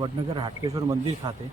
વડનગર હાટકેશ્વર મંદિર ખાતે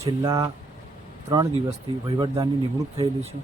છેલ્લા 3 દિવસથી વહીવટદારની નિમણૂક થયેલી છે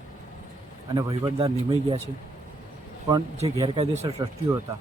અને વહીવટદાર નિમાઈ ગયા છે. પણ જે ગેરકાયદેસર ટ્રસ્ટીઓ હતા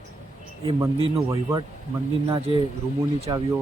એ મંદિરનો વહીવટ, મંદિરના જે રૂમોની ચાવીઓ,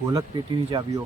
ગોલક પેટીની ચાવીઓ,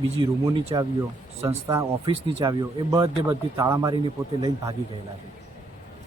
બીજી રૂમોની ચાવીઓ, સંસ્થા ઓફિસની ચાવીઓ એ બધી તાળા મારીને પોતે લઈને ભાગી ગયેલા છે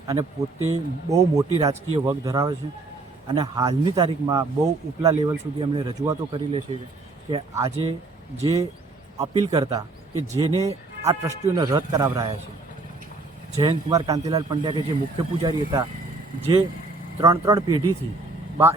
અને પોતે બહુ મોટી રાજકીય વગ ધરાવે છે અને હાલની તારીખમાં બહુ ઉપલા લેવલ સુધી અમને રજૂઆતો કરી લે છે કે આજે જે અપીલ કરતા કે જેને આ ટ્રસ્ટીઓને રદ કરાવરાયા છે, જયંતકુમાર કાંતિલાલ પંડ્યા કે જે મુખ્ય પૂજારી હતા, જે 3 પેઢીથી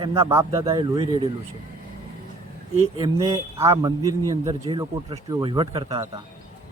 એમના બાપ દાદાએ લોહી રેડેલું છે, એ એમને આ મંદિરની અંદર જે લોકો ટ્રસ્ટીઓ વહીવટ કરતા હતા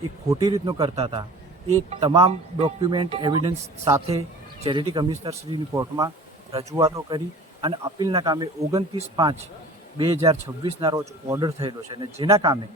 એ ખોટી રીતનો કરતા હતા. એ તમામ ડોક્યુમેન્ટ એવિડન્સ સાથે ચેરિટી કમિશનરશ્રીની કોર્ટમાં રજૂઆતો કરી અને અપીલના કામે 29/5/2026ના રોજ ઓર્ડર થયેલો છે અને જેના કામે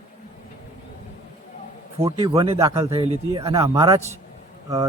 41 દાખલ થયેલી હતી અને અમારા જ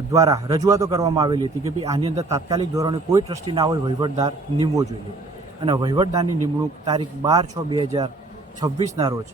દ્વારા રજૂઆતો કરવામાં આવેલી હતી કે ભાઈ આની અંદર તાત્કાલિક ધોરણે કોઈ ટ્રસ્ટી ના હોય, વહીવટદાર નિમવો જોઈએ. અને વહીવટદારની નિમણૂક તારીખ 12/6/2026ના રોજ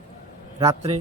રાત્રે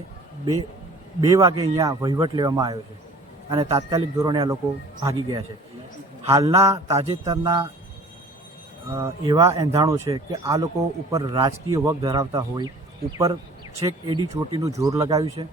2 વાગે અહીંયા વહીવટ લેવામાં આવ્યો છે અને તાત્કાલિક ધોરણે આ લોકો ભાગી ગયા છે. હાલના તાજેતરના એવા એંધાણો છે કે આ લોકો ઉપર રાજકીય વગ ધરાવતા હોય, ઉપર છેક એડી ચોટીનું જોર લગાવ્યું છે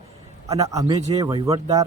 અને અમે જે વહીવટદાર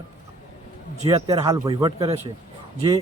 જે અત્યારે હાલ વહીવટ કરે છે, જે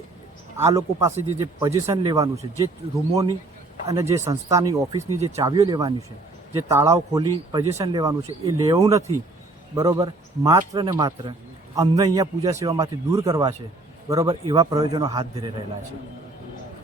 આ લોકો પાસેથી જે પોઝિશન લેવાનું છે, જે રૂમોની અને જે સંસ્થાની ઓફિસની જે ચાવીઓ લેવાની છે, જે તાળાઓ ખોલી પોઝિશન લેવાનું છે, એ લેવું નથી. બરાબર, માત્ર ને માત્ર અમને અહીંયા પૂજા સેવામાંથી દૂર કરવા છે. બરાબર, એવા પ્રયોજનો હાથ ધરી રહેલા છે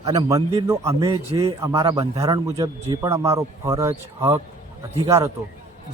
અને મંદિરનો અમે જે અમારા બંધારણ મુજબ જે પણ અમારો ફરજ, હક, અધિકાર હતો,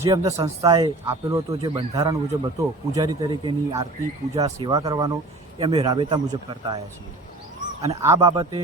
જે અમને સંસ્થાએ આપેલો હતો, જે બંધારણ મુજબ હતો, પૂજારી તરીકેની આરતી, પૂજા, સેવા કરવાનો, એ અમે રાબેતા મુજબ કરતા આવ્યા છીએ. અને આ બાબતે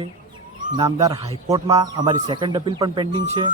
નામદાર હાઈકોર્ટમાં અમારી સેકન્ડ અપીલ પણ પેન્ડિંગ છે.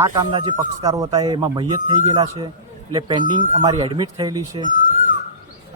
આ કામના જે પક્ષકારો હતા એમાં મૈયત થઈ ગયેલા છે, એટલે પેન્ડિંગ અમારી એડમિટ થયેલી છે.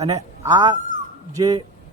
અને આ જે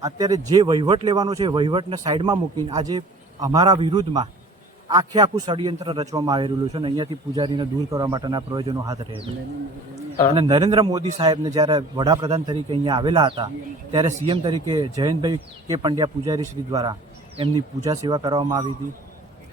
અત્યારે જે વહીવટ લેવાનો છે, વહીવટને સાઈડમાં મૂકીને આજે અમારા વિરુદ્ધમાં આખું ષડયંત્ર રચવામાં આવેલું છે અને અહીંયાથી પૂજારીને દૂર કરવા માટેના પ્રયોજનો હાથ રહે છે. અને નરેન્દ્ર મોદી સાહેબને જ્યારે વડાપ્રધાન તરીકે અહીંયા આવેલા હતા ત્યારે સીએમ તરીકે જયંતભાઈ કે પંડ્યા પૂજારી શ્રી દ્વારા એમની પૂજા સેવા કરવામાં આવી હતી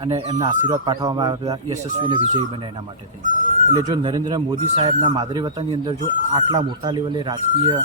અને એમના આશીર્વાદ પાઠવવામાં આવ્યા હતા યશસ્વીને વિજયી બને એના માટે થઈ. એટલે જો નરેન્દ્ર મોદી સાહેબના માદરે વતનની અંદર જો આટલા મોટા લેવલે રાજકીય,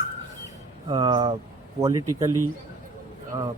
પોલિટિકલી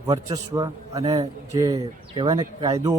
વર્ચસ્વ અને જે કહેવાય ને કાયદો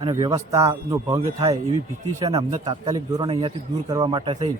અને વ્યવસ્થાનો ભંગ થાય એવી ભીતિ છે અને અમને તાત્કાલિક ધોરણે અહીંયાથી દૂર કરવા માટે થઈ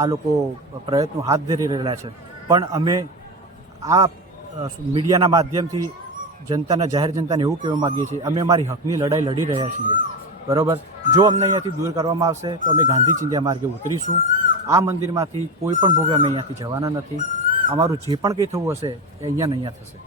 આ લોકો પ્રયત્નો હાથ ધરી રહેલા છે. પણ અમે આ મીડિયાના માધ્યમથી જાહેર જનતાને એવું કહેવા માગીએ છીએ, અમે અમારી હકની લડાઈ લડી રહ્યા છીએ. બરાબર, જો અમને અહીંયાથી દૂર કરવામાં આવશે તો અમે ગાંધી ચિંધ્યા માર્ગે ઉતરીશું. આ મંદિરમાંથી કોઈ પણ ભોગે અમે અહીંયાથી જવાના નથી. અમારું જે પણ કંઈ થવું હશે એ અહીંયા થશે.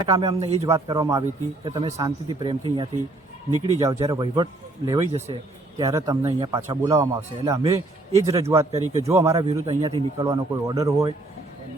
આ કામે અમને એ જ વાત કરવામાં આવી હતી કે તમે શાંતિથી, પ્રેમથી અહીંયાથી નીકળી જાઓ, જ્યારે વહીવટ લેવાઈ જશે ત્યારે તમને અહીંયા પાછા બોલાવવામાં આવશે. એટલે અમે એ જ રજૂઆત કરી કે જો અમારા વિરુદ્ધ અહીંયાથી નીકળવાનો કોઈ ઓર્ડર હોય,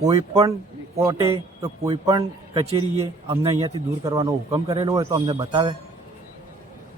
કોઈ પણ કોર્ટે તો કોઈ પણ કચેરીએ અમને અહીંયાથી દૂર કરવાનો હુકમ કરેલો હોય તો અમને બતાવે.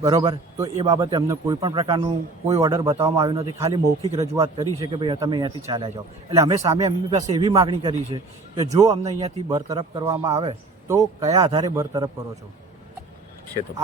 બરાબર, તો એ બાબતે અમને કોઈ પણ પ્રકારનું કોઈ ઓર્ડર બતાવવામાં આવ્યો નથી. ખાલી મૌખિક રજૂઆત કરી છે કે ભાઈ તમે અહીંયાથી ચાલ્યા જાઓ. એટલે અમે સામે એમની પાસે એવી માગણી કરી છે કે જો અમને અહીંયાથી બરતરફ કરવામાં આવે તો કયા આધારે બરતરફ કરો છો.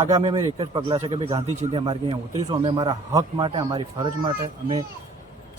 આગામી અમે એક જ પગલાં છે કે ભાઈ ગાંધી ચિંધ્યા માર્ગે અહીંયા ઉતરીશું. અમે અમારા હક માટે, અમારી ફરજ માટે અમે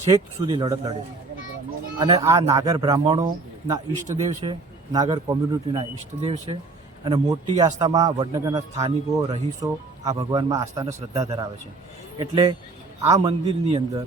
છેક સુધી લડત લડીશું. અને આ નાગર બ્રાહ્મણોના ઈષ્ટદેવ છે, નાગર કોમ્યુનિટીના ઈષ્ટદેવ છે અને મોટી આસ્થામાં વડનગરના સ્થાનિકો, રહીશો આ ભગવાનમાં આસ્થાને શ્રદ્ધા ધરાવે છે. એટલે આ મંદિરની અંદર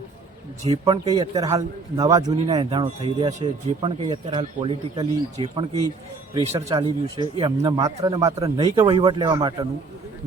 જે પણ કંઈ અત્યારે હાલ નવા જૂનીના એંધાણો થઈ રહ્યા છે, જે પણ કંઈ અત્યારે હાલ પોલિટિકલી જે પણ કંઈ પ્રેશર ચાલી રહ્યું છે, એ અમને માત્ર ને માત્ર નહીં કે વહીવટ લેવા માટેનું,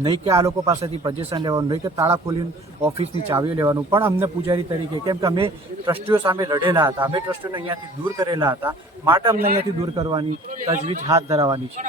નહીં કે આ લોકો પાસેથી પોઝિશન લેવાનું, નહીં કે તાળા ખોલીને ઓફિસની ચાવીઓ લેવાનું, પણ અમને પૂજારી તરીકે, કેમ કે અમે ટ્રસ્ટીઓ સામે લડેલા હતા, અમે ટ્રસ્ટીઓને અહીંયાથી દૂર કરેલા હતા, માટે અમને અહીંયાથી દૂર કરવાની તજવીજ હાથ ધરાવવાની છે.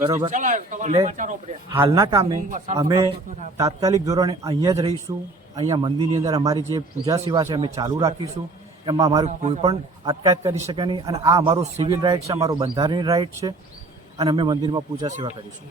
બરાબર, એટલે હાલના કામે અમે તાત્કાલિક ધોરણે અહીંયા જ રહીશું. અહીંયા મંદિરની અંદર અમારી જે પૂજા સેવા છે અમે ચાલુ રાખીશું. એમાં અમારું કોઈ પણ અટકાયત કરી શકે નહીં અને આ અમારો સિવિલ રાઇટ છે, અમારો બંધારણીય રાઇટ છે અને અમે મંદિરમાં પૂજા સેવા કરીશું.